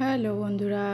Hello বন্ধুরা,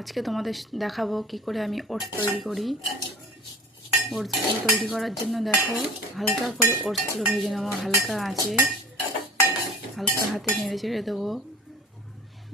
আজকে তোমাদের দেখাবো কি করে আমি ওটস তৈরি করি। ওটসগুলো তৈরি করার জন্য দেখো, হালকা করে ওটসগুলো ভেজে নেবো। হালকা আঁচে হালকা হাতে নেড়ে চেড়ে দেবো।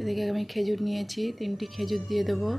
এদিকে আমি খেজুর নিয়েছি, 3টি খেজুর দিয়ে দেবো।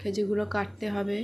খেজুরগুলো কাটতে হবে,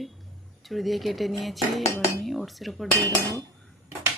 ছুরি দিয়ে কেটে নিয়েছি। এবার আমি ওটসের ওপর দিয়ে দেবো।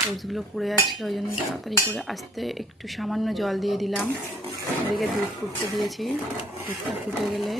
ওটসগুলো পুড়ে যাচ্ছিলো, ওই জন্য তাড়াতাড়ি করে আস্তে একটু সামান্য জল দিয়ে দিলাম। এদিকে দুধ ফুটতে দিয়েছি, দুধটা ফুটে গেলে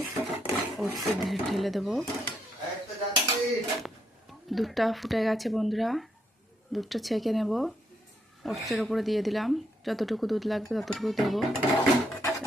ওটসে ঢেলে দেবো। দুধটা ফুটে গেছে বন্ধুরা, দুধটা ছেঁকে নেব। ওটসের ওপরে দিয়ে দিলাম, যতটুকু দুধ লাগবে ততটুকু দেবো।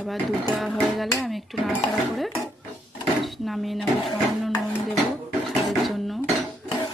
এবার দুধটা হয়ে গেলে আমি একটু নাড়াচাড়া করে নামিয়ে নেব। সামান্য নুন দেবো স্বাদের জন্য,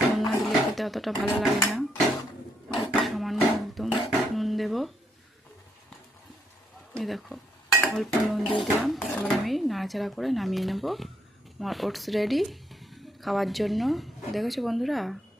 নুন না দিলে খেতে অতটা ভালো লাগে না। অল্প সামান্য একদম নুন দেবো। এই দেখো, অল্প নুন দিয়ে দিলাম। এবার আমি নাড়াচাড়া করে নামিয়ে নেব। আমার ওটস রেডি খাওয়ার জন্য। দেখেছো বন্ধুরা,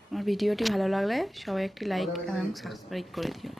আমার ভিডিওটি ভালো লাগলে সবাই একটি লাইক এবং সাবস্ক্রাইব করে দিও।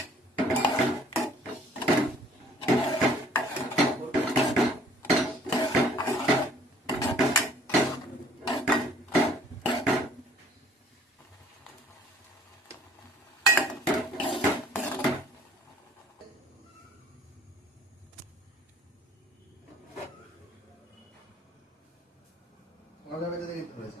ওনাদের দিতে হয়েছে।